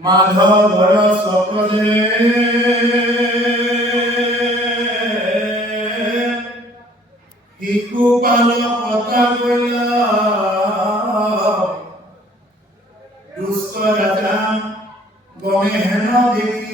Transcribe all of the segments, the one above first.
মাধৱৰ সকলে শিশু পালকতা কৰিলা দুষ্ট ৰাজা গমে হেন দেখি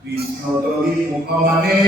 কৃষ্ণদৰী মুখমানে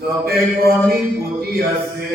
যতে কণী পুতি আছে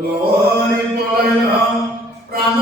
লৰি পলাইলা প্ৰাণ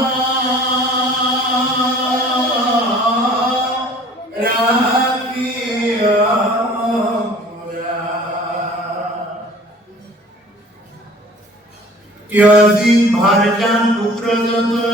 Yogi Bharjan Putra Jata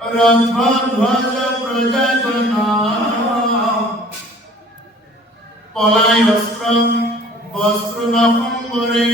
Rambhan Bhaja Prajatana Palay Vastram Vastruna Pambare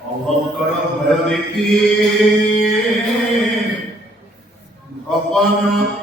Avakara Bharaviti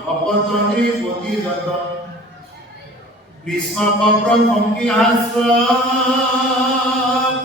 अपतने पति जाता विष्णु पप्र भंगी हास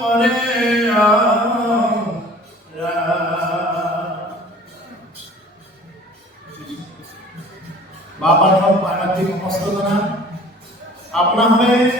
परे बाबा हम पार्वती समस्त जना अपना हमें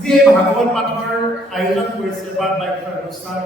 जे भागवत पाठर आयोजन কৰিছে বা বাক্য অনুষ্ঠান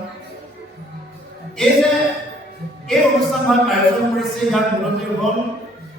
এই অনুষ্ঠান আয়োজন কৰিছে ইয়াৰ মূলতে হ'ল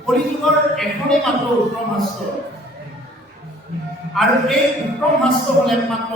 কলিযুগৰ এখনেই মাত্ৰ উত্তম শাস্ত্ৰ আৰু এই উত্তম শাস্ত্ৰ হ'ল একমাত্ৰ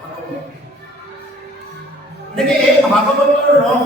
ভাগৱত গতিকে এই ভাগৱতৰ ৰস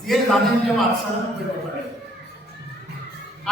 যিয়ে জানে তেওঁ আস্বাদন কৰিব পাৰে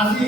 আজি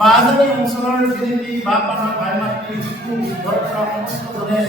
বাজানী অঞ্চলৰ যিখিনি বাপানা ভাই মাতৃ শিশু উদ্ধাৰ কৰা সমস্তজনে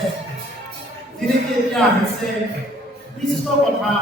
যিখিনি এতিয়া আহিছে কৃষ্ণ কথা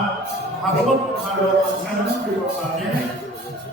ভাগৱত কথাৰ অধ্যয়ন কৰিবৰ কাৰণে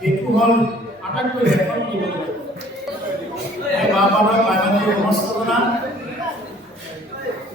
এইটো হ'ল আটাইতকৈ লেখত দিব লাগিব বাবাৰ বাইমানী সমস্তজনা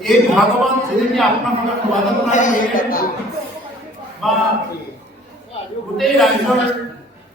এই ভাগৱত যিখিনি আপোনালোকে সমাধান কৰিলে বা গোটেই ৰাজ্যৰ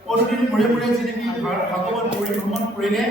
প্ৰতিদিন মূৰে মূৰে যিখিনি ভাগৱত পৰিভ্ৰমণ কৰিলে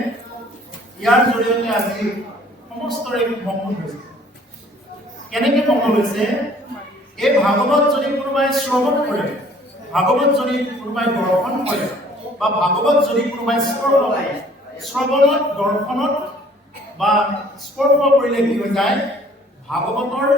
ইয়াৰ জৰিয়তে আজি সমস্তৰে মংগল হৈছে কেনেকৈ মংগল হৈছে এই ভাগৱত যদি কোনোবাই শ্ৰৱণ কৰে ভাগৱত যদি কোনোবাই দৰ্শন কৰে বা ভাগৱত যদি কোনোবাই স্পৰ্শ কৰে শ্ৰৱণত দৰ্শনত বা স্পৰ্শ কৰিলে কি হৈ যায় ভাগৱতৰ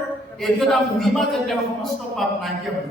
এইটো এটা মহিমা যে তেওঁৰ সমস্ত পাপ নাইকিয়া হয়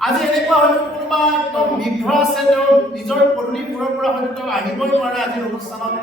আজি এনেকুৱা হয়তো কোনোবা একদম বিঘ্ন আছে তেওঁ নিজৰ পদূলিবোৰৰ পৰা হয়তো তেওঁ আহিবই নোৱাৰে আজিৰ অনুষ্ঠানত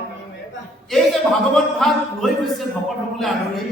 এই যে ভাগৱত ভাগ লৈ গৈছে ভকতসকলে আদৰি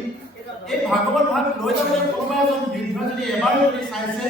এই ভাগৱত ভাগ লৈ যাওঁতে কোনোবা এজন বৃদ্ধ যদি এবাৰ যদি চাইছে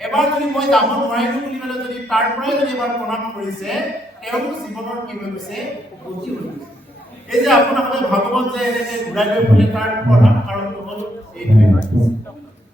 এবাৰ যদি মই যাব নোৱাৰিলো বুলি ক'লে যদি তাৰ পৰাই যদি এবাৰ প্ৰণাম কৰিছে তেওঁৰ জীৱনৰ কি হৈ গৈছে গতি হৈ গৈছে এই যে আপোনালোকে ভাগৱত যে এনেকে ঘূৰাই গৈ পেলাই তাৰ প্ৰধান কাৰণটো হ'ল এইটোৱেই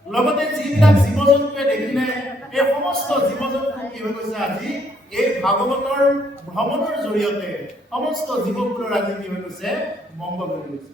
লগতে যিবিলাক জীৱ জন্তুৱে দেখিলে এই সমস্ত জীৱ জন্তু কি হৈ গৈছে আজি এই ভাগৱতৰ ভ্ৰমণৰ জৰিয়তে সমস্ত জীৱবোৰৰ আজি কি হৈ গৈছে মংগল হৈ গৈছে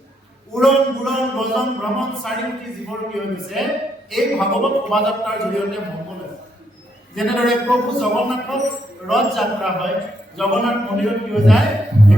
উড়ন বুড়ন গজন ভ্ৰমণ চাৰিমুখী জীৱৰ কি হৈ গৈছে এই ভাগৱত শোভাযাত্ৰাৰ জৰিয়তে মংগল হৈছে যেনেদৰে প্ৰভু জগন্নাথৰ ৰথ যাত্ৰা হয় জগন্নাথ মন্দিৰত কি হৈ যায়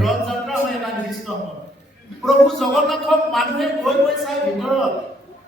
ৰথ যাত্ৰা হয় এটা নিৰ্দিষ্ট সময় প্ৰভু জগন্নাথক মানুহে গৈ গৈ চাই ভিতৰত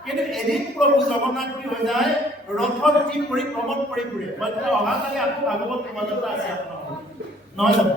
কিন্তু এদিন প্ৰভু জগন্নাথ কি হৈ যায় ৰথত উঠি পৰিক্ৰমণ কৰি ফুৰে হয়তো অহাকালি আকৌ ভাগৱত শোভাযাত্ৰা আছে আপোনালোকৰ নহয় জানো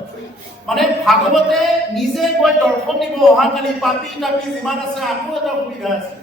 মানে ভাগৱতে নিজে গৈ দৰ্শন দিব অহাকালি পাপি তাপি যিমান আছে আকৌ এটা সুবিধা আছে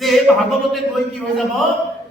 যে এই ভাগৱতে গৈ কি হৈ যাব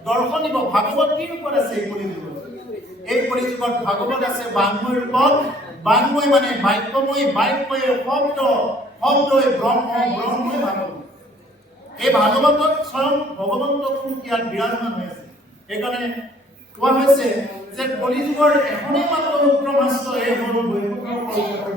দৰ্শন দিব ভাগৱত কি ৰূপত আছে এই কলিযুগত ভাগৱত আছে বাংময় ৰূপত বাংময় মানে বাক্যময় বাক্যময় শব্দই ব্ৰহ্মই ভাগৱত এই ভাগৱতত স্বয়ং ভগৱন্তকো ইয়াত বিৰাজমান হৈ আছে সেইকাৰণে কোৱা হৈছে যে কলিযুগৰ এখনেই মাত্ৰ উত্তম শাস্ত্ৰ এই হ'ল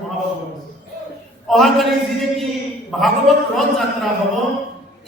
মহাভাগৱত অহাকালি যি নেকি ভাগৱত ৰথ যাত্ৰা হ'ব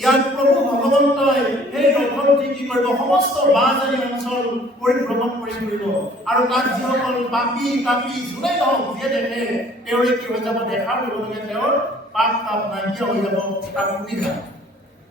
ইয়াত প্ৰভু ভগৱন্তই সেই ৰথটি কি কৰিব সমস্ত বাজাৰী অঞ্চল পৰিভ্ৰমণ কৰি ফুৰিব আৰু তাত যিসকল পাপী তাপী যোনে নহওক যিয়ে দেখে তেওঁৰে কি হৈ যাব দেখাৰ লগে লগে তেওঁৰ পাপ তাপ নাইকিয়া হৈ যাব তাৰ সুবিধা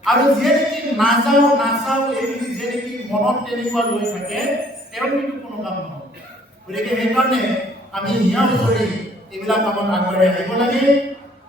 আৰু যিয়ে নেকি নাচাও এইবুলি যিয়ে নেকি মনত তেনেকুৱা লৈ থাকে তেওঁৰ কিন্তু কোনো কাম নহয় গতিকে সেইকাৰণে আমি হিয়া হুঁচৰি এইবিলাক কামত আগবাঢ়ি আহিব লাগে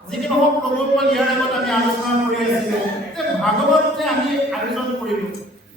যিকি নহওক প্ৰভুসকল ইয়াৰ আগত আমি আলোচনা কৰি আছিলোঁ যে ভাগৱত যে আমি আয়োজন কৰিলোঁ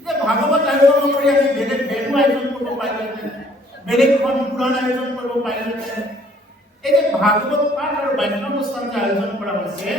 যে ভাগৱত আয়োজন কৰি আমি বেলেগ বেদো আয়োজন কৰিব পাৰিলোহেঁতেন বেলেগখন পুৰাণ আয়োজন কৰিব পাৰিলোহেঁতেন এই যে ভাগৱত পাঠ আৰু বাক্যানুষ্ঠান যে আয়োজন কৰা হৈছে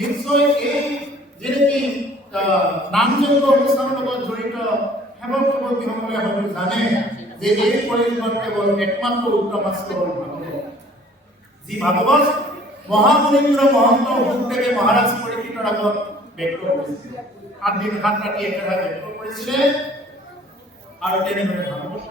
নিশ্চয় এই যে নেকি নামযজ্ঞ অনুষ্ঠানৰ লগত জড়িত সেৱক সেৱকীসকলে হয়তো জানে যে এই কলিযুগত কেৱল একমাত্ৰ উত্তম আছে ভাগৱত যি ভাগৱত মহামুনীন্দ্ৰ মহন্ত শুকদেৱে মহাৰাজ পৰীক্ষিতৰ আগত ব্যক্ত কৰিছিল 7 দিন 7 ৰাতি একেৰাহে ব্যক্ত কৰিছিলে আৰু তেনেদৰে ভাগৱত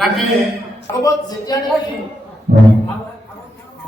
লাগে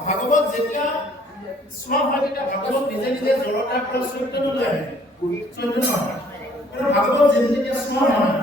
ভাগৱত যেতিয়া চোৱা হয় তেতিয়া ভাগৱত নিজে নিজে জড়তাৰ পৰা চৈতন্যলৈ আহে চৈতন্য হয় কিন্তু ভাগৱত যেতিয়া চোৱা হয়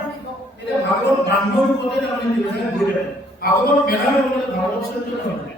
তেতিয়া ভাগৱত ব্ৰাহ্মণ ৰূপতে তাৰমানে নিজে ঘূৰি থাকে ভাগৱত মেলাৰ লগতে ভাগৱত চৈতন্য হয়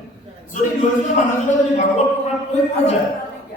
যদি দৰিদ্ৰ মানুহজনে যদি ভাগৱত কথা কৈ যায়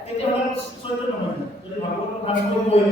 তেতিয়াহ'লে চৈতন্য নহয় যদি ভাগৱত কথা কৈ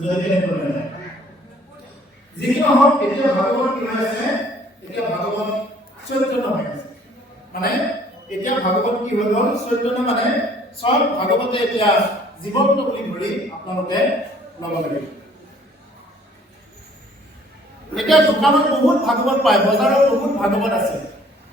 যদি তেনেকৈ নাই যিকি নহওক এতিয়া ভাগৱত কি হৈ আছে এতিয়া ভাগৱত চৈতন্য হৈ আছে মানে এতিয়া ভাগৱত কি হৈ গ'ল চৈতন্য মানে সব ভাগৱতে এতিয়া জীৱন্ত বুলি ধৰি আপোনালোকে ল'ব লাগিব এতিয়া দোকানত বহুত ভাগৱত পায় বজাৰত বহুত ভাগৱত আছে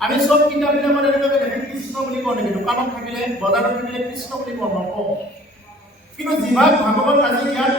আমি সব কিতাপবিলাকত এনেকৈ দেখি কৃষ্ণ বুলি কওঁ নেকি দোকানত থাকিলে বজাৰত থাকিলে কৃষ্ণ বুলি নকওঁ কিন্তু যিভাগ ভাগৱত আজি ইয়াত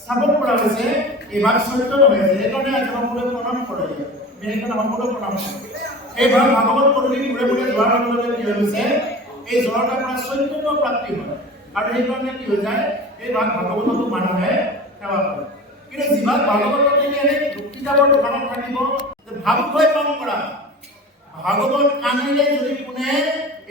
স্থাপন কৰা হৈছে এইভাগ চৈতন্য হৈ আছে সেইকাৰণে আজি সকলোৱে প্ৰণাম কৰে সেইকাৰণে সকলোৱে প্ৰণাম কৰে এইভাগ ভাগৱত পঢ়ি ঘূৰে ঘূৰে যোৱাৰ লগে লগে কি হৈছে এই জড়তাৰ পৰা চৈতন্য প্ৰাপ্তি হয় আৰু সেইকাৰণে কি হৈ যায় এইভাগ ভাগৱততো মানুহে সেৱা কৰে কিন্তু যিভাগ ভাগৱত এনে কিতাপৰ দোকানত থাকিব ভাৱুক পালন কৰা ভাগৱত কানিলে যদি কোনে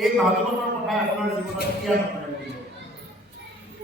এই ভাগৱতৰ কথা আপোনাৰ জীৱনত ক্ৰিয়া নকৰে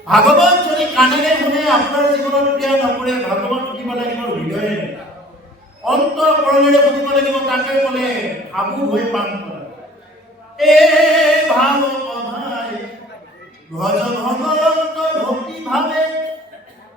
ভাগৱত যদি কানিলে শুনে আপোনাৰ জীৱনত ক্ৰিয়া নকৰে ভাগৱত শুনিব লাগিব হৃদয়ে অন্তঃকৰণেৰে শুনিব লাগিব তাকে ক'লে ভাবুক হৈ পালন কৰা এই ভাগৱতাই ভজ ভগৱন্ত ভক্তি ভাৱে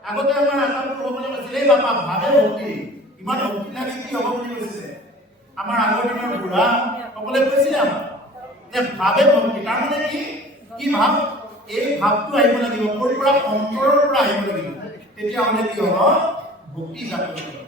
আগতে আমাৰ আটাইসকলে কৈছিল এই বাপা ভাৱে ভক্তি ইমান ভক্তি লাগে কি হ'ব বুলি কৈছে আমাৰ আগৰ দিনৰ বুঢ়া সকলে কৈছিলে আমাক যে ভাৱে ভক্তি তাৰমানে কি ভাৱ এই ভাৱটো আহিব লাগিব ক'ৰ পৰা অন্তৰৰ পৰা আহিব লাগিব তেতিয়াহ'লে কি হ'ব ভক্তি জাগ্ৰত হ'ব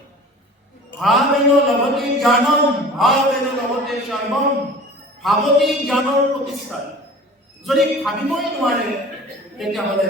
ভাৱেন লভতে জ্ঞানম ভাৱেন লভতে সৰ্বম ভাৱতি জ্ঞানৰ প্ৰতিষ্ঠা যদি ভাবিবই নোৱাৰে তেতিয়াহ'লে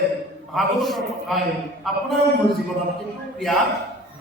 ভাগৱতৰ কথাই আপোনাৰ মোৰ জীৱনত কিন্তু ক্ৰিয়া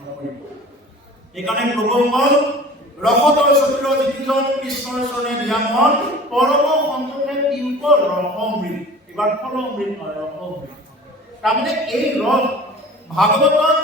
নকৰিব সেইকাৰণে প্ৰভুসকল ৰসতৰ চতুৰ যিজন কৃষ্ণৰ চৰণে দিয়া মন পৰম সন্তোষে তিউক ৰসমৃত এবাৰ ফলমৃত নহয় ৰসমৃত তাৰমানে এই ৰস ভাগৱতত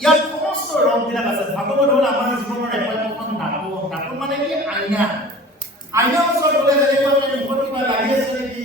ইয়াত সমস্ত ৰসবিলাক আছে ভাগৱত হ'ল আমাৰ জীৱনৰ একোখন দাপোন মানে কি আইনা ওচৰত গ'লে যেনেকৈ মুখত কিবা লাগি আছে নেকি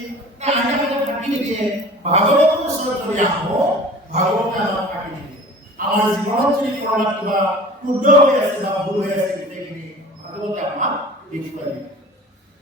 আইনাখনত থাকি নিদিয়ে ভাগৱতৰ ওচৰত যদি আহোঁ ভাগৱতে আমাক থাকি নিদিয়ে আমাৰ জীৱনত যদি কৰবাত কিবা শুদ্ধ হৈ আছে বা ভুল হৈ আছে গোটেইখিনি ভাগৱতে আমাক দেখুৱাই দিয়ে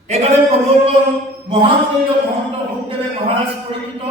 সেইকাৰণে প্ৰভুসকল মহামুনীন্দ্ৰ মহন্ত শুকদেৱে মহাৰাজ পৰীক্ষিত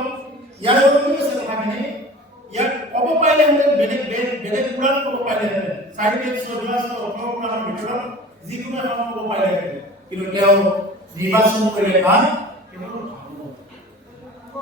ইয়াৰ লগত কি হৈছে কথাখিনি ইয়াক ক'ব পাৰিলেহেঁতেন বেলেগ পুৰাণ ক'ব পাৰিলেহেঁতেন 4 বেদ 14 18 পুৰাণৰ ভিতৰত যিকোনো এখন ক'ব পাৰিলেহেঁতেন কিন্তু তেওঁ নিৰ্বাচন কৰিলে কাম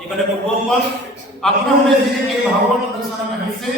এইকাৰণে প্ৰভুসকল আপোনালোকে যিখিনি এই ভাগৱত অনুষ্ঠানত আহিছে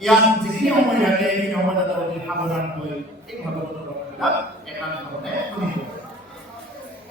ইয়াত যিখিনি সময় থাকে এইখিনি সময় যাতে অতি সাৱধান হৈ এই ভাগৱতৰ কথাবিলাক একান্তভাৱে শুনিব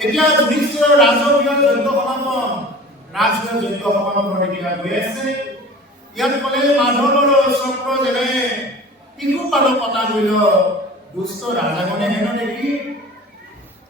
এতিয়া যুধিষ্ঠিৰৰ ৰাজকীয় যজ্ঞ সমাপনৰ এতিয়া হৈ আছে ইয়াত ক'লে মাধৱৰ চক্ৰ যেনে টিকুপালক পতা ধৰিল দুষ্ট ৰাজাগণে হেন দেখি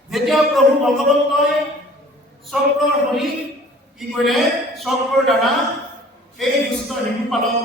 যেতিয়া প্ৰভু ভগৱন্তই চক্ৰৰ সহিত কি কৰিলে চক্ৰৰ দ্বাৰা এই দুষ্ট শিশুপালক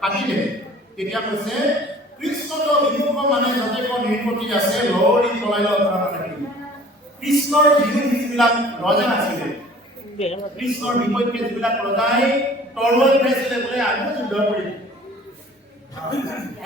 কাটিলে তেতিয়া কৈছে কৃষ্ণত বিমুখ মানে যথেষ্ট নিৰ্মতি আছে লহৰি পলাইল থাকিল কৃষ্ণৰ বিৰোধী যিবিলাক ৰজা আছিলে কৃষ্ণৰ বিপক্ষে যিবিলাক ৰজাই তৰোৱাল উঠাইছিলে বোলে আমিও যুদ্ধ কৰিম।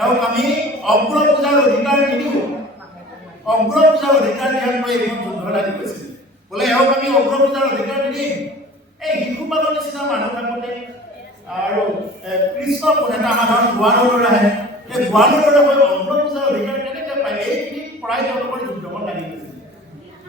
এওঁক আমি অগ্ৰ পূজাৰ অধিকাৰ নিদিওঁ। অগ্ৰ পূজাৰ অধিকাৰ দিয়াকৈ এইখন যুদ্ধ লাগি গৈছিল। বোলে এওঁক আমি অগ্ৰ পূজাৰ অধিকাৰ নিদিম। এই শিশুপালৰ নিচিনা মানুহ থাকোঁতে আৰু কৃষ্ণ এটা সাধাৰণ গোৱালৰ দৰে আহে। এই গোৱালৰ দৰে হৈ অগ্ৰ পূজাৰ অধিকাৰ কেনেকৈ পায়? এইখিনি পৰাই তেওঁলোকৰ যুদ্ধখন লাগি গৈছিল।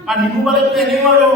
কাৰণ শিশুপালেতো এনেও আৰু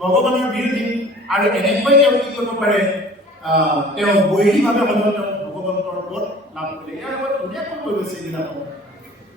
ভগৱানৰ বিৰোধী আৰু এনেকৈ তেওঁ কি কৰিব পাৰে? তেওঁ বৈৰীভাৱে হ'লেও তেওঁ ভগৱন্তৰ পদ লাভ কৰে। ইয়াৰ লগত ধুনীয়াকৈ কৈ গৈছে এইবিলাকক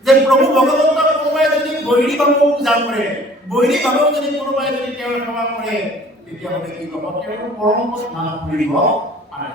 যে প্ৰভু ভগৱন্তক কোনোবাই যদি বৈৰীভাৱেও পূজা কৰে, বৈৰীভাৱেও যদি কোনোবাই যদি তেওঁৰ সেৱা কৰে, তেতিয়াহ'লে কি হ'ব? তেওঁ পৰম পদ লাভ কৰিব পাৰে।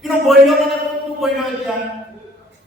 কিন্তু বৈৰ মানে কোনটো বৈৰ? এতিয়া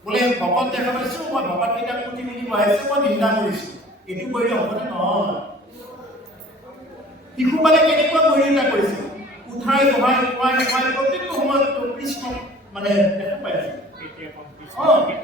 বোলে ভকত দেখা পাইছোঁ, মই ভকতকেইটাক পুথি পুথি বহাইছে, মই নিন্দা কৰিছোঁ, এইটো বৈৰ হ'বনে? নহয়। শিশুপালে কেনেকুৱা বৈৰিতা কৰিছিল? উঠাই বহাই খুৱাই খুৱাই প্ৰতিটো সময়ত কৃষ্ণ মানে দেখা পাই আছে।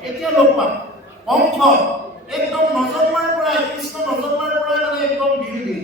এতিয়া লগ পাম কংস একদম নজন্মাৰ পৰাই, কৃষ্ণ নজন্মাৰ পৰাই মানে একদম বিৰোধী।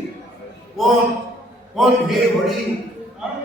ক'ত ঢেৰ হৰি,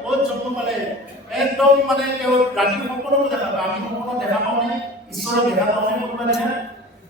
ক'ত জন্ম পালে, একদম মানে তেওঁ ৰাতি সকলোকে দেখা পায়। আমি সকলো দেখা পাওঁনে? ঈশ্বৰক দেখা পাওঁনে? কোনোবা দেখা?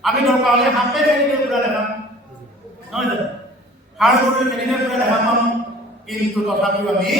আমি দৰকাৰ হ'লে সাপে খেলিলে পুৰা দেখা, নহয় জানো? সাৰ গৰুৱে খেলিলে পুৰা দেখা পাম। কিন্তু তথাপিও আমি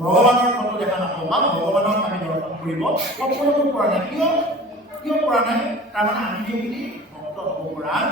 ভগৱানৰ ফটো দেখা নাপাওঁ বা ভগৱানক আমি দৰ্শন কৰিব সকলোতো পৰা নাই। কিয় পৰা নাই? তাৰমানে আমি সেইখিনি ভক্ত হ'ব পৰা নাই।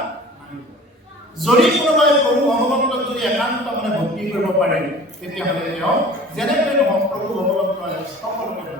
যদি কোনোবাই প্ৰভু ভগৱন্তক যদি একান্ত মানে ভক্তি কৰিব পাৰে, তেতিয়াহ'লে তেওঁ যেনেকৈ নহওক প্ৰভু ভগৱন্ত সকলোকে ধৰে।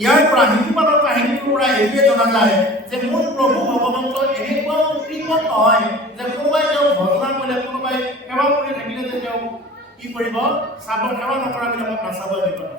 ইয়াৰ পৰা শিশুপালৰ কাহিনীটোৰ পৰা এইটোৱে জনা যায় যে মোৰ প্ৰভু ভগৱন্ত এনেকুৱা কৃপণ নহয় যে কোনোবাই তেওঁক ভজনা কৰিলে, কোনোবাই সেৱা কৰি থাকিলে যে তেওঁ কি কৰিব? চাব, সেৱা নকৰাবিলাকক নাচাব এনেকুৱা।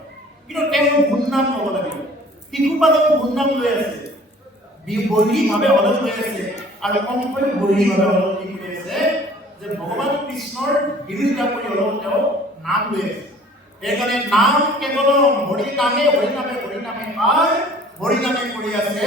কিন্তু তেওঁ গুণনাম ল'ব লাগিব। শিশুপালক গুণনাম লৈ আছে, বৈৰীভাৱে হ'লেও লৈ আছে, আৰু কমকৈ বৈৰীভাৱে হ'লেও কি কৰি আছে? যে ভগৱান কৃষ্ণৰ বিৰোধিতা কৰি হ'লেও তেওঁ নাম লৈ আছে। সেইকাৰণে নাম কেৱল হৰি নামে কাৰ হৰি নামে কৰি আছে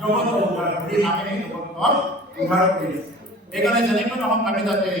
জগত উদ্ধাৰ। হৰি নামে জগতখন উদ্ধাৰ কৰি আছে। সেইকাৰণে যেনেকৈ নহওক আমি যাতে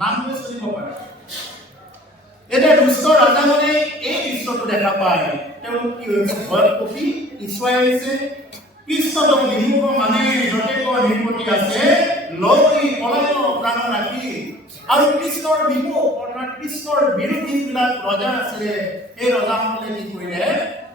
নাম লৈ চলিব পাৰোঁ। এতিয়া দুষ্ট ৰাজাজনে এই দৃশ্যটো দেখা পায়। তেওঁ কি হৈছে? ভয়ত কঁপি পিছুৱাই আহিছে। কৃষ্ণক বিমুখ মানে যতেক নিৰ্পতি আছে লৌকি পলায়ন প্ৰাণ ৰাখি। আৰু কৃষ্ণৰ বিমুখ অৰ্থাৎ কৃষ্ণৰ বিৰোধী যিবিলাক ৰজা আছিলে, সেই ৰজাসকলে কি কৰিলে?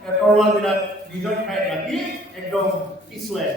তৰোৱালবিলাক নিজৰ ঠাইত ৰাখি একদম পিছুৱাই।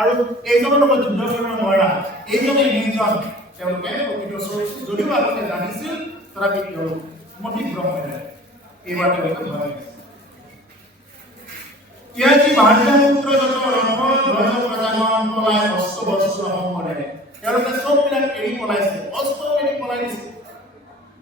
আৰু এইজনৰ লগত যুদ্ধ কৰিব নোৱাৰা, এইজনেই নিৰ্জন তেওঁলোকে প্ৰকৃত স্বৰূপ যদিও আগতে জানিছিল, তথাপি তেওঁ মতিভ্ৰম হৈ যায়। এইবাৰ তেওঁলোকে ভয় লাগিছে। ইয়াজি ভাৰতীয় পুত্ৰ যত ৰথৰ ধ্বজ প্ৰজাগণ পলাই অস্ত্ৰ বস্ত্ৰ কৰে। তেওঁলোকে চববিলাক এৰি পলাইছে, অস্ত্ৰ এৰি পলাই দিছে।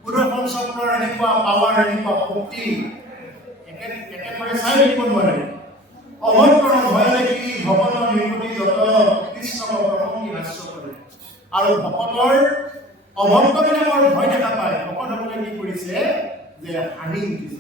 সুদৰ্শন চক্ৰৰ এনেকুৱা পাৱাৰ, এনেকুৱা শক্তি একেবাৰে চাই দিব নোৱাৰে। অভদ্ৰৰ ভয় দেখি ভকত নিৰ্মতি যত কৃষ্ণক প্ৰসংগী হাস্য কৰে। আৰু ভকতৰ অভক্তবিলাকৰ ভয় দেখা পায়। ভকতসকলে কি কৰিছে? যে হাঁহি উঠিছে।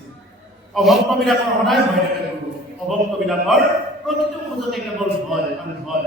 অভক্তবিলাকৰ সদায় ভয় দেখা কৰিব। অভক্তবিলাকৰ প্ৰতিটো খোজতে কেৱল ভয় আৰু ভয়।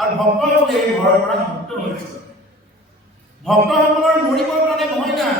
আৰু ভক্তসকলে এই ভয়ৰ পৰা মুক্ত হৈছে। ভক্তসকলৰ মৰিবৰ কাৰণে ভয় নাই,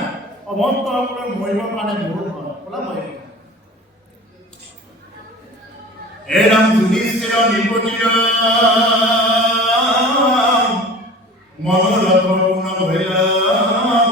অভক্তসকলৰ মৰিবৰ কাৰণে বহুত ভয়। ক'লা ভয় হে ৰাম যুধিষ্ঠিৰ নিপতিৰ মনোৰথ পূৰ্ণ ভৈলাম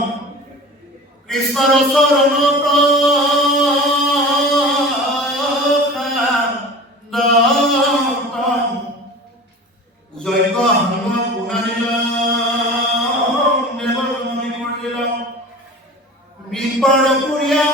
কৃষ্ণৰ চৰণ যজ্ঞ সংগ পুনানিলাম দেৱমণি কৰিলাম বিপৰ পুৰিয়া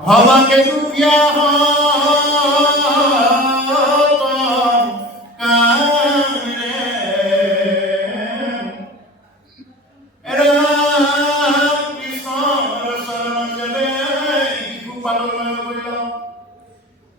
ভবাকে দুখিয়া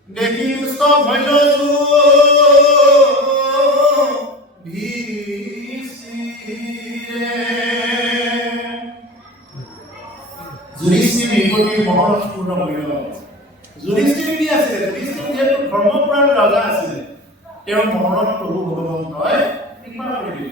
দেখি দুষ্ট ভৈল যুধিষ্ঠিৰ নিপতিৰ মহৰথ পূৰ্ণ কৰিল। যুধিষ্ঠিৰ কি আছিলে? যুধিষ্ঠিৰ যিহেতু ধৰ্মপুৰাণ ৰজা আছিলে, তেওঁৰ মনত প্ৰভু ভগৱন্তই কৃপা কৰি দিলে।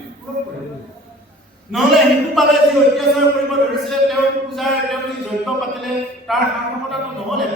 নহ'লে হিন্দু পালে যি অত্যাচাৰ কৰিব ধৰিছিলে, তেওঁৰ পূজাৰ তেওঁ যি যজ্ঞ পাতিলে তাৰ সাৰ্থকতাটো নহ'লে।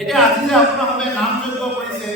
এতিয়া আজি যে আপোনালোকে নাম যজ্ঞ কৰিছে,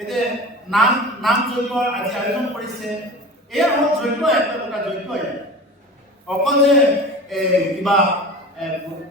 এতিয়া নাম যজ্ঞৰ আজি আয়োজন কৰিছে, এয়া হ'ল যজ্ঞ, এটা যজ্ঞ। অকল যে কিবা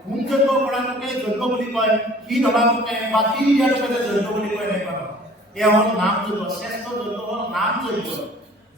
হোম যজ্ঞ কৰাটোকে যজ্ঞ বুলি কয়, সি ধৰাটোকে বা তিল দিয়াটোকে যে যজ্ঞ বুলি কয়, এনেকুৱা নহয়। এয়া হ'ল নাম যজ্ঞ। শ্ৰেষ্ঠ যজ্ঞ হ'ল নাম যজ্ঞ,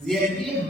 যিয়ে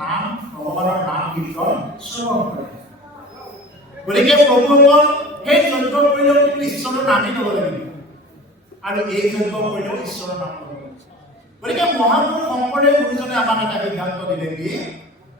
নাম ভগৱানৰ নাম কীৰ্তন শ্ৰৱণ কৰে। গতিকে প্ৰভুসকল সেই যজ্ঞ কৰিলেও কিন্তু ঈশ্বৰৰ নামেই ল'ব লাগিব, আৰু এই যজ্ঞ কৰিলেও ঈশ্বৰৰ নাম ল'ব লাগিব। গতিকে মহাপুৰুষ শংকৰদেৱ গুৰুজনে আমাক এটা সিদ্ধান্ত দিলে কি,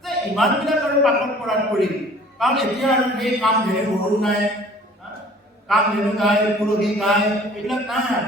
যে ইমানবিলাক আৰু পাঠন কৰাত কৰি, কাৰণ এতিয়া আৰু সেই কাম ধেনু গৰু নাই, কাম ধেনু গাই, পুৰবী গাই, এইবিলাক নাই।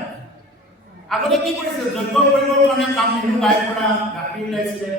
আগতে কি কৰিছে? যজ্ঞ কৰিবৰ কাৰণে কাম ধেনু গাইৰ পৰা গাখীৰ ওলাইছিলে,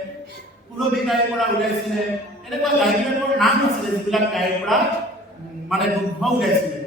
পুৰবী গাইৰ পৰা ওলাইছিলে, এনেকুৱা গাইবিলাকৰ নাম আছিলে, যিবিলাক গাইৰ পৰা মানে দুগ্ধ ওলাইছিলে।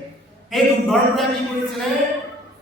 সেই দুগ্ধৰ পৰা কি কৰিছিলে?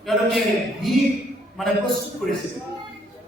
তেওঁলোকে ঘি মানে প্ৰস্তুত কৰিছিলে।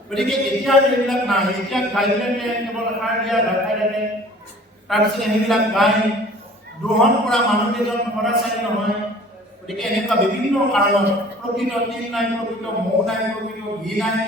গতিকে এতিয়া এইবিলাক নাই। এতিয়া গাইবিলাকে কেৱল সাৰ দিয়া গাখীৰ থাকে, তাৰপিছতে সেইবিলাক গাই গ্ৰহণ কৰা মানুহকেইজন সদাচাৰী নহয়। গতিকে এনেকুৱা বিভিন্ন কাৰণত প্ৰকৃত তিল নাই, প্ৰকৃত মৌ নাই, প্ৰকৃত ঘি নাই।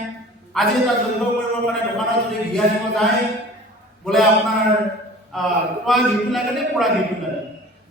আজি এটা যজ্ঞ কৰিবৰ কাৰণে দোকানত যদি ঘি আনিব যায়, বোলে আপোনাৰ খোৱা ঘিটো লাগে নে পোৰা ঘিটো লাগে?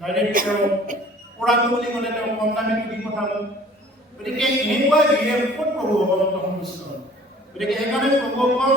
ডাইৰেক্ট তেওঁ পোৰাটো বুলি ক'লে তেওঁ কম দামীটো দি পঠাব। গতিকে এনেকুৱা ঘিয়ে ক'ত প্ৰভু ভগৱন্ত সন্তুষ্ট হ'ল? গতিকে সেইকাৰণে প্ৰভুসকল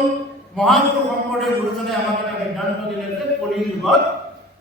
মহাপুৰুষ শংকৰদেৱ গুৰুজনে আমাক এটা সিদ্ধান্ত দিলে যে কলি যুগত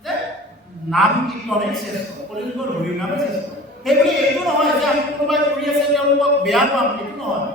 যে নাম কীৰ্তনেই শ্ৰেষ্ঠ, কলি যুগত হৰি নামেই শ্ৰেষ্ঠ। সেইবুলি এইটো নহয় যে আমি কোনোবাই কৰি আছে তেওঁলোকক বেয়া পাম, এইটো নহয়।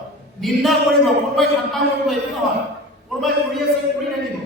নিন্দা কৰিব, কোনোবাই ঠাট্টা কৰিব, এইটো নহয়। কোনোবাই কৰি আছে কৰি থাকিব,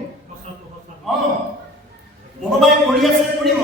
কোনোবাই কৰি আছে কৰিব।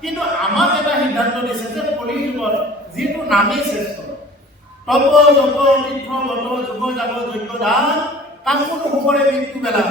কিন্তু আমাক এটা সিদ্ধান্ত দিছে যে কলি যুগত যিটো নামেই শ্ৰেষ্ঠ, তপ জপ তীৰ্থ গত যুগ যাব যজ্ঞ দান, কাকো নুশুৰে মৃত্যু বেলা,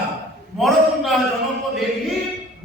মৰণ জনক দেখি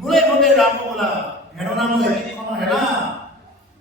ঘূৰে ঘৰে ৰাম বোলা, হেৰ নাম এদিন হেৰা।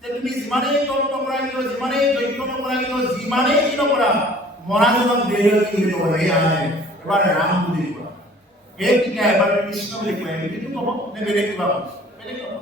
যে তুমি যিমানেই তপ নকৰা কিয়, যিমানেই যজ্ঞ নকৰা কিয়, যিমানেই কি নকৰা, মৰাজনক দেৰিলৈ কি বুলি ক'ব? এবাৰ ৰাম বুলি কোৱা, এই তেতিয়া এবাৰ কৃষ্ণ বুলি কোৱা, এইটো ক'ব নে বেলেগ কিবা ক'ব? বেলেগ ক'ব,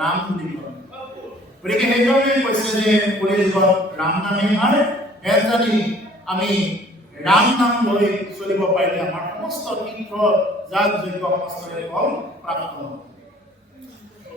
ৰাম বুলি ক'ব। গতিকে সেইকাৰণে কৈছে যে কলি যুগত ৰাম নামেই মাৰ, এজানি আমি ৰাম নাম লৈ চলিব পাৰিলে আমাৰ সমস্ত তীৰ্থ যাগ যজ্ঞ সমস্তৰে ফল প্ৰাপ্ত হ'ব।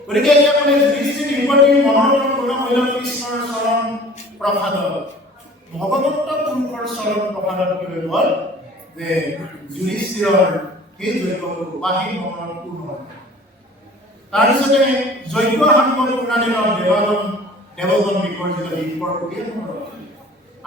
গতিকে এতিয়া মানে যুধিষ্ঠিৰ নিৰ্মতিৰ মনৰ পূৰ্ণ হৈল কৃষ্ণৰ চৰণ প্ৰসাদত, ভগৱন্ত পুৰুষৰ চৰণ প্ৰসাদত কি হৈ গ'ল যে যুধিষ্ঠিৰৰ সেই যজ্ঞটো বা সেই মনৰ পূৰ্ণ হ'ল। তাৰপিছতে যজ্ঞ সাংগৰ পূৰ্ণাদিনত দেৱগণ বিকৰ্জিত দীপৰ প্ৰতি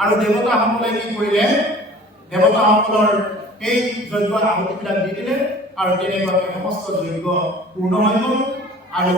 আৰু দেৱতাসকলে কি কৰিলে? দেৱতাসকলৰ সেই যজ্ঞৰ আহুতিবিলাক দি দিলে, আৰু তেনেকুৱাকৈ সমস্ত যজ্ঞ পূৰ্ণ হৈ গ'ল। আৰু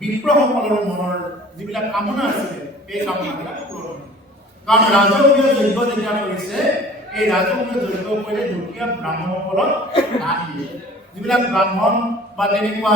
বিপ্ৰসকলৰ মনৰ যিবিলাক কামনা আছিলে, সেই কামনাবিলাক পূৰণ হ'ল। কাৰণ ৰাজকীয় যজ্ঞ যেতিয়া কৰিছে, এই ৰাজকীয় যজ্ঞ কৰিলে দুখীয়া ব্ৰাহ্মণসকলক দান দিয়ে। যিবিলাক ব্ৰাহ্মণ বা তেনেকুৱা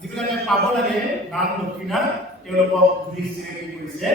যিবিলাকে পাব লাগে দান দক্ষিণা, তেওঁলোকক যুধিষ্ঠিৰে কি কৰিছে?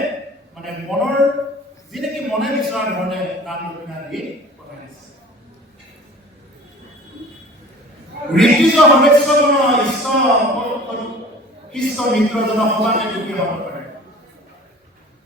মানে মনৰ যি নেকি মনে বিচৰা ধৰণে দান দক্ষিণা দি পঠাই দিছে। ঋতুজ সদস্যগণ ইষ্ট মিত্ৰজনক সমানে দুখী হ'ব পাৰে।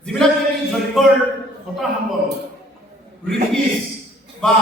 যিবিলাক নেকি যজ্ঞৰ হতাসকল, ঋষিজ বা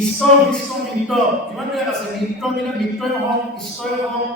ঈশ্বৰ বিষ্ণু মিত্ৰ যিমানবিলাক আছে, মিত্ৰবিলাক মিত্ৰই হওক, ঈশ্বৰে হওক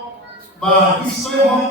বা ঈশ্বৰে হওক,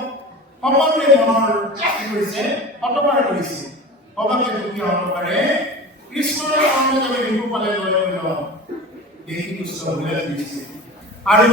সকলোৱে মনৰ কি কৰিছে? হতবাৰ কৰিছে। সবাকে দুখী হ'ব পাৰে। কৃষ্ণৰ কাৰণে যাতে বিহু পালে লৈ দেখি কৃষ্ণ বুলিলে দিছে। আৰু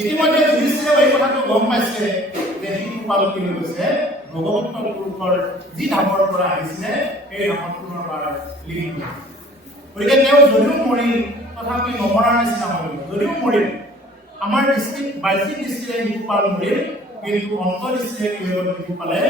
ইতিমধ্যে যুধিষ্ঠিৰে এই কথাটো গম পাইছে যে বিহু পাল কি হৈ গৈছে? ভগৱন্ত পুৰুষৰ যি ধামৰ পৰা আহিছিলে, সেই ধামৰ পুনৰবাৰ লিখি গৈছে। গতিকে তেওঁ যদিও মৰিল, তথাপি নমৰাৰ নিচিনা হৈ গ'ল। যদিও মৰিল, আমাৰ দৃষ্টিত বাহ্যিক দৃষ্টিৰে বিহু পাল মৰিল, কিন্তু অন্তৰ্দৃষ্টিৰে কি হৈ গ'ল? বিহু পালে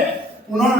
পুনৰ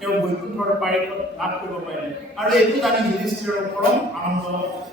তেওঁ বৈকুণ্ঠৰ পাৰিত লাভ কৰিব পাৰিলে। আৰু এইটো জানি যুধিষ্ঠিৰৰ পৰম আনন্দ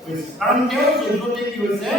হৈছে, কাৰণ তেওঁৰ যজ্ঞতে কি হৈছে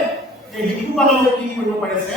যে বিহু পালক কি কৰিব পাৰিছে?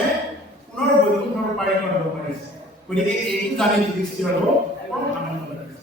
পুনৰ বৈকুণ্ঠৰ পাৰিত হ'ব পাৰিছে। গতিকে এইটো জানি যুধিষ্ঠিৰৰো পৰম আনন্দ হৈছে।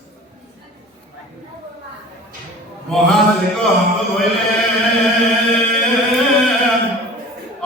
মহাযজ্ঞ সংগ কৰিলে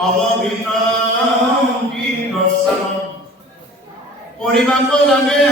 অৱহিত তীৰ্থস্থান পৰিবাক লাগে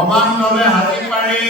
অবান্ধৱে হাতী পাৰি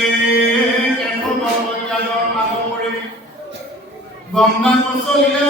গংগা নচলিলে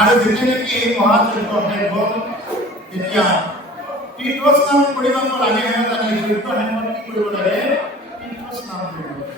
আৰু যেতিয়া নেকি মহাযজ্ঞ শেষ হ'ল তেতিয়া তীৰ্থস্নান কৰিব লাগে জানে তীৰ্থ শেষত কি কৰিব লাগে তীৰ্থস্নান কৰিব লাগে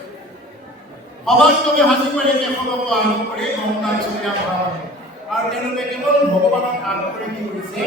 অবাস্তৱে হাজি পাৰি দেশক আৰম্ভ কৰি গংগা চৰিয়া ভৰা আৰু তেওঁলোকে কেৱল ভগৱানক আগ কৰি কি কৰিছে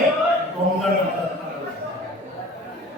গংগাৰ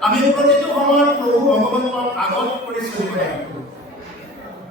আমি প্ৰতিটো সময়ত প্ৰভু ভগৱানক আগত কৰি চলিব লাগিব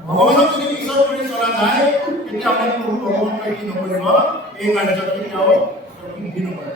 ভগৱানক যদি পিছত কৰি চলা যায় তেতিয়া আমাৰ প্ৰভু ভগৱানক কি নকৰিব এই কাৰ্যত কেতিয়াও বিঘ্ন নকৰে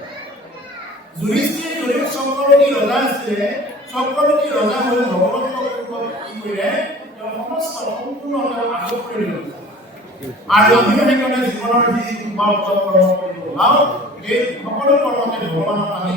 যুধিষ্ঠিৰ যদিও চক্ৰৱৰ্তী ৰজা আছিলে চক্ৰৱৰ্তী ৰজা হৈ ভগৱানক কি কৰিলে তেওঁ সমস্ত সম্পূৰ্ণ আগত কৰি দিলে আৰু আমি সেইকাৰণে জীৱনৰ যি কৰ্ম কৰিব পাওঁ এই সকলো কৰ্মতে ভগৱানক আমি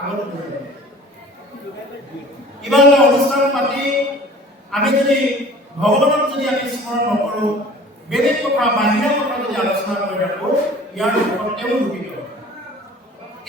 আগত কৰি দিওঁ কিবা এটা অনুষ্ঠান পাতি আমি যদি ভগৱানক যদি আমি স্মৰণ নকৰোঁ বেলেগ কথা বাহিৰা কথা যদি আলোচনা কৰি ৰাখোঁ ইয়াৰ ওপৰত তেওঁ জড়িত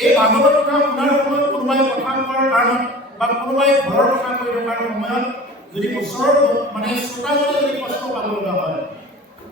এই ভাগৱত কথা শুনাৰ সময়ত কোনোবাই কথা কোৱাৰ কাৰণত বা কোনোবাই ঘৰৰ কথা কৈ থকাৰ সময়ত যদি ওচৰৰ মানে শ্ৰোতাজনে যদি কষ্ট পাব লগা হয়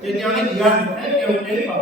তেতিয়াহ'লে ইয়াৰ বিষয়ে তেওঁলোকে পাব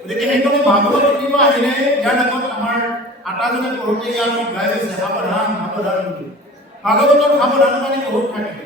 গতিকে সেইকাৰণে ভাগৱত শুনিব আহিলে ইয়াৰ আগত আমাৰ আটাজনে কৰোঁতে ইয়াৰ গাই আছে সাৱধান সাৱধান বুলি ভাগৱতৰ সাৱধান মানে বহুত থাকে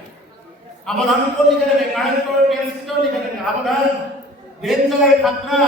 সাৱধান ক'ত লিখা থাকে কাৰেণ্টৰ টেক্সটত লিখা থাকে সাৱধান ডেঞ্জাৰ খাতৰা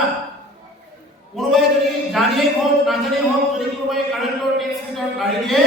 কোনোবাই যদি জানিয়ে হওক নাজানিয়ে হওক যদি কোনোবাই কাৰেণ্টৰ টেক্সটৰ গাড়ী দিয়ে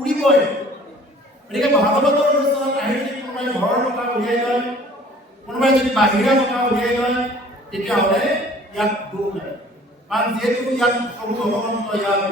উৰিবই গতিকে ভাগৱতৰ অনুষ্ঠানত আহি যদি কোনোবাই ঘৰৰ কথা উলিয়াই লয় কোনোবাই যদি বাহিৰা কথা উলিয়াই লয় তেতিয়াহ'লে ইয়াক দুখ লাগে কাৰণ যিহেতু ইয়াত প্ৰভু ভগৱন্ত ইয়াত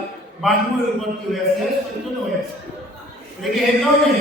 বাংগুৰ ৰূপত কি হৈ আছে চৈতন্য হৈ আছে গতিকে সেইকাৰণে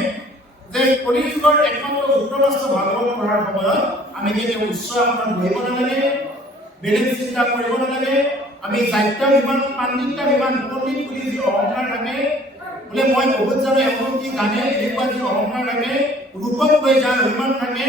যে কলিযুগৰ একমাত্ৰ উত্তৰস্ত ভাগৱত পঢ়াৰ সময়ত আমি কেতিয়াও উচ্চ আসনত বহিব নালাগে বেলেগ চিন্তা কৰিব নালাগে আমি যাত্ৰাভিমান পাণ্ডিত্যাভিমান পণ্ডিত বুলি যি অহংকাৰ থাকে বোলে মই বহুত জানো এমন কি জানে এনেকুৱা যি অহংকাৰ থাকে ৰূপক লৈ যাৰ অভিমান থাকে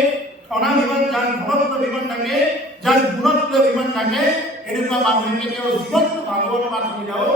ধনাভিমান যাৰ ধনত অভিমান থাকে যাৰ গুণত অভিমান থাকে এনেকুৱা মানুহে কেতিয়াও জীৱনটো ভাগৱত পাঠ কৰিলেও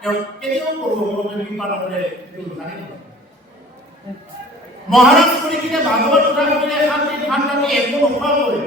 তেওঁ কেতিয়াও প্ৰভু ভগৱানে কৃপা নকৰে সেইটো জানি মহাৰাজ পৰীক্ষিতে ভাগৱত কথা কবিলে শান্তি ঠাণ্ডাতে একো নোখোৱাকৈ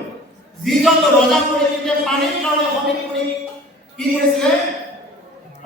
যিজন ৰজা পৰীক্ষিতে পানীৰ কাৰণে অমিত কৰি কি কৰিছিলে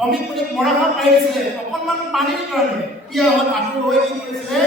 অমিত কৰি মৰাভাৱ পাইছিলে অকণমান পানীৰ কাৰণে কি হ'ল আঁঠু হৈ কি কৰিছিলে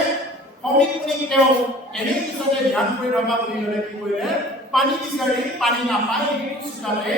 অমিত কৰি তেওঁ এনে পিছতে ধ্যান কৰি ৰখা বুলি ক'লে কি কৰিলে পানী বিচাৰি পানী নাপায় সেইটো চিন্তাতে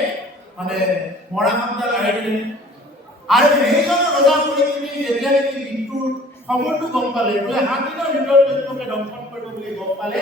মানে মৰাভাৱডাল আহি দিলে আৰু সেইজন ৰজা পৰীক্ষিতে যেতিয়া নেকি মৃত্যুৰ খবৰটো গম পালে বোলে 7 দিনৰ ভিতৰত তেওঁলোকে দংশন কৰিব বুলি গম পালে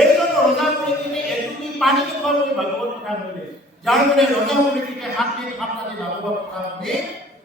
এইজন ৰজা পৰীক্ষিতে এটুপি পানী খোৱাবলৈ ভাগৱত কথা কৰিলে যাৰ মানে ৰজা পৰীক্ষিতে 7 দিন 7 ৰাতি ভাগৱত কথা শুনি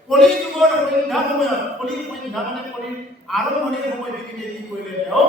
কলিযুগৰ সন্ধ্যা সময়ত কলিৰ সন্ধ্যা মানে কলিৰ আৰম্ভণিৰ সময়খিনিতে কি কৰিলে তেওঁ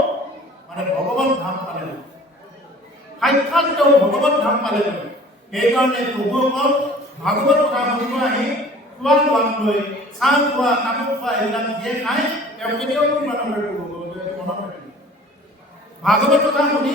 মানে ভগৱান ধাম পালে সাক্ষাৎ তেওঁ ভগৱান ধাম পালে সেইকাৰণে প্ৰভুসকল ভাগৱত কথা শুনিব আহি খোৱা লোৱাক লৈ চাহ খোৱা তামোল খোৱা এইবিলাক দিয়ে খাই তেওঁ কেতিয়াও মানুহে মনত ৰাখিব ভাগৱত কথা শুনি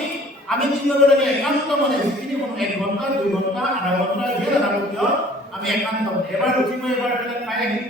আমি কি কৰিব লাগে একান্ত মানে যিখিনি সময় 1 ঘণ্টা 2 ঘণ্টা আধা ঘণ্টা দিয়ে নাথাকো কিয় আমি একান্ত এবাৰ উঠিব এবাৰ খাই আহিম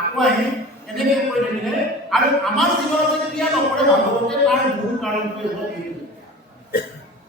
আকৌ আহিম এনেকৈ কৰি থাকিলে আৰু আমাৰ জীৱনত যেতিয়া নকৰে ভাগৱতে তাৰ মূল কাৰণটো হ'ল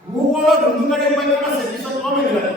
ভূগোলৰ ধুমুকাৰী উপাখ্যান আছে পিছত কম এইবিলাক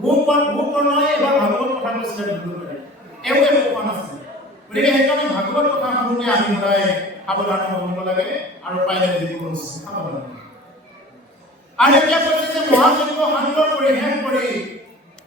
ভূগোল নহয় এবাৰ ভাগৱত কথা কৈছিলে ধুমুকাৰী তেওঁ একোখন আছে গতিকে সেইকাৰণে ভাগৱত কথা শুনোতে আমি সদায় সাৱধান হ'ব লাগে আৰু পাৰিলে যিবোৰ খাব লাগে। আৰু এতিয়া কৈছে যে মহাযজ্ঞ সান্দৰ কৰি শেষ কৰি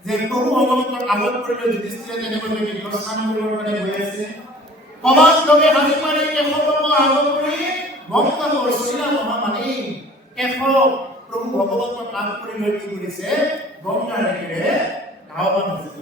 যে প্ৰভু ভগৱন্তৰ আগত পৰিলে যুধিষ্ঠিৰে তেনেকৈ তীৰ্থস্থান কৰিবৰ কাৰণে গৈ আছে। সমাজভাৱে হাজি মাৰি কেশৱ আগত কৰি ভক্ত চিলা মহামানী কেশৱ প্ৰভু ভগৱন্তৰ কাম কৰি লৈ কি কৰিছে গংগাৰ ৰেখেৰে ধাৱমান হৈছে।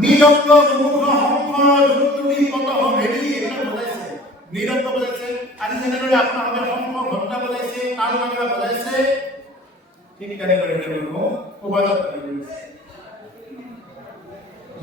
মৃদঙ্গ মুমুখ শংকৰ দুটুলি কতহ ভেদি এইবিলাক বজাইছে, মৃদঙ্গ বজাইছে। আজি যেনেদৰে আপোনালোকে শংখ ঘণ্টা বজাইছে, তাল নাগৰা বজাইছে, ঠিক তেনেদৰে তেওঁলোকক শোভাযাত্ৰা কৰিছে।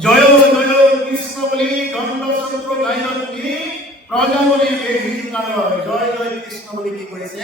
জয় জয় কৃষ্ণ বুলি দণ্ড চক্ৰ গায়ত্ৰী প্ৰজাবলী জয় জয় কৃষ্ণ বুলি কি কৰিছে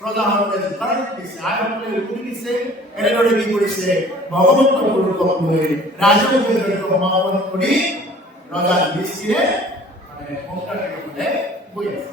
প্ৰজাসকলে জোকাৰ দিছে, আইসকলে উলুকি দিছে। এনেদৰে কি কৰিছে ভগৱন্ত পুৰুষক লৈ ৰাজকীয় সমাপন কৰি ৰজা যুধিষ্ঠিৰে মানে সংসাৰ কৰিবলৈ গৈ আছে।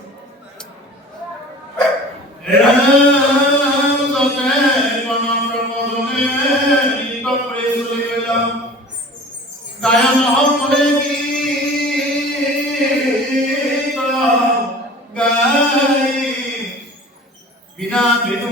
বিনা বিধু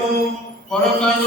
পৰকাল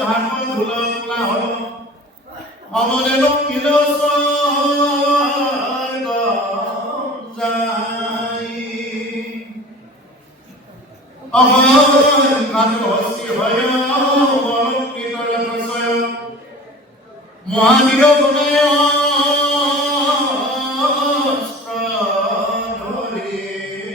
ধাৰ্ম ধুল হল অমৰে লক্ষ্মীৰ মহাবীৰ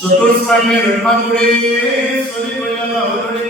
চতুৰ্শ্বামে ৰক্ষা কৰে চলি গেল হৰে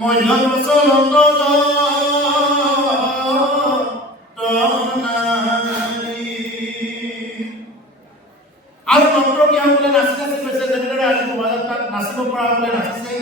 মধ্য প্ৰচলন আৰু নৰ্তকীসকলে নাচি নাচি গৈছে। যেনেদৰে আজি শোভাযাত্ৰাত নাচিব পৰাসকলে নাচিছে,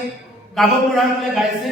গাব পৰাসকলে গাইছে,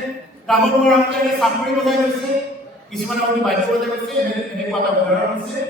গাব পৰাসকলে চাপৰি বজাই গৈছে, কিছুমানে হয়তো বাদ্য বজাই গৈছে। এনেকুৱা এটা উদাহৰণ আছে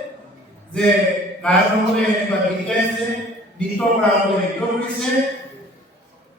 যে গায়কসকলে এনেকুৱা গীত গাইছে, নৃত্য কৰাসকলে নৃত্য কৰিছে।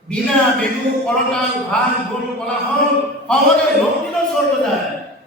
বিনা বেণু কৰতাল ভাগ ঢোল কোলাহল সবলে ভক্তিৰ স্বৰ্গ যায়।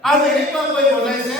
আৰু এনেকুৱাকৈ বজাইছে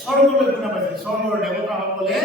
স্বৰ্গলৈ শুনা পাইছে। স্বৰ্গৰ দেৱতাসকলে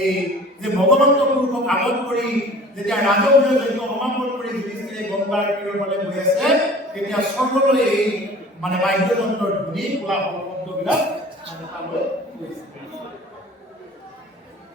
এই যে ভগৱন্ত পুৰুষক আগত কৰি যেতিয়া ৰাজকীয় যজ্ঞ সমাপন কৰি যুধিষ্ঠিৰে গংগাৰ তীৰৰ ফালে গৈ আছে, তেতিয়া স্বৰ্গলৈ এই মানে বাদ্যযন্ত্ৰৰ ধ্বনি কোলাহল শব্দবিলাক তালৈ গৈছে।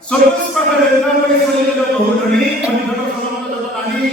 চতুষ্পাঠে ৰক্ষা কৰি চলি গ'ল বহুধনী অনিধনৰ চলনত যত আহি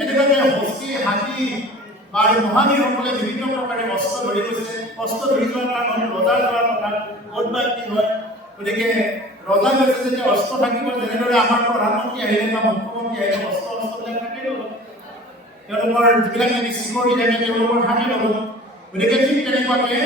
এনেকুৱাকে হস্তি হাতী আৰু মহাবীৰসকলে বিভিন্ন প্ৰকাৰে অস্ত্ৰ ধৰি গৈছে। অস্ত্ৰ ধৰি যোৱাৰ কাৰণ ৰজাৰ যোৱাৰ কথা ক'ত বা কি হয়। গতিকে ৰজা গৈছে যেতিয়া অস্ত্ৰ থাকিব, যেনেদৰে আমাৰ প্ৰধানমন্ত্ৰী আহিলে বা মুখ্যমন্ত্ৰী আহিলে অস্ত্ৰবিলাক থাকেই ল'ব, তেওঁলোকৰ যিবিলাক নেকি চিকিউৰিটি থাকে তেওঁলোকৰ থাকি ল'ব। গতিকে ঠিক তেনেকুৱাকে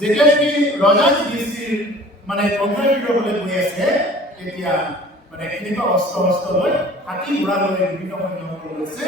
যেতিয়া নেকি ৰজা যুধিষ্ঠিৰ মানে গংগাৰ তীৰলৈ গৈ আছে, তেতিয়া মানে এনেকুৱা অস্ত্ৰ লৈ হাতী ঘোঁৰা লৈ বিভিন্ন সৈন্যসকল গৈছে।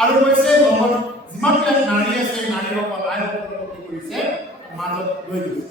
আৰু কৈছে লগত যিমানবিলাক নাৰী আছে নাৰীসকল আইসকলক কি কৰিছে মাজত লৈ গৈছে।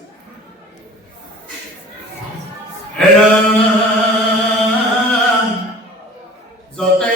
যতে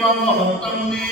কমহন্তমে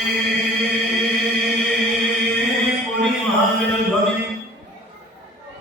কৰি মহাবীৰ ধৰি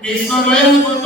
কৃষ্ণলৈ কত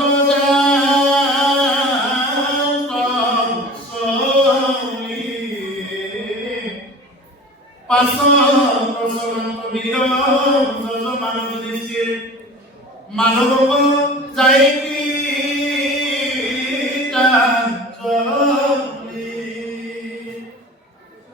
মানৱ যায়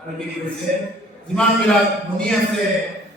আৰু কি কৰিছে যিমানবিলাক মুনি আছে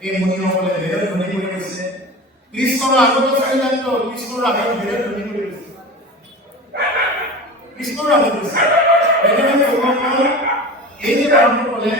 এই মুনিসকলে বেলেগ ধ্বনি কৰি গৈছে। কৃষ্ণৰ আগত চাৰিদান্ত কৃষ্ণৰ আগত বেলেগ ধ্বনি কৰি গৈছে, কৃষ্ণৰ আগত গৈছে। এই যে মানুহসকলে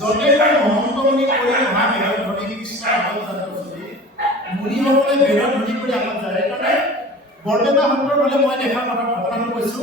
যতে মহন্তমণি কৰি অহা বেলেগ ধ্বনি কৃষ্ণৰ আগত জানিব চলি মুনিসকলে বেলেগ ধ্বনি কৰি আগত যায়। সেইকাৰণে বৰপেটা সত্ৰৰ ফালে মই দেখা ঘটনাটো কৈছো,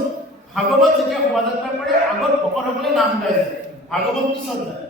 ভাগৱত যেতিয়া শোভাযাত্ৰা কৰে আগত ভকতসকলে নাম গাইছে, ভাগৱত পিছত যায়।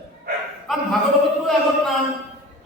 কাৰণ ভাগৱততো আগত নাম,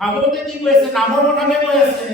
ভাগৱতে কি কৈ আছে নামৰ কথাকে কৈ আছে,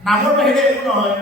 নামৰ বাহিৰে একো নহয়।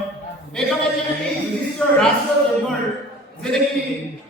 সেইকাৰণে এই যুধিষ্ঠিৰৰ ৰাষ্ট্ৰ যজ্ঞৰ যেনেকি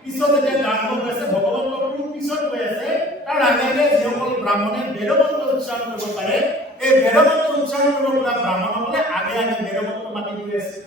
পিছত যেতিয়া গান গাইছে ভগৱন্তৰ পিছত কৈ আছে, তাৰ আগে আগে যিসকল ব্ৰাহ্মণে বেদমন্ত্ৰ উচ্চাৰণ কৰিব পাৰে, এই বেদমন্ত্ৰ উচ্চাৰণ কৰিব পৰা ব্ৰাহ্মণসকলে আগে আগে বেদমন্ত্ৰ মাতি গৈ আছে।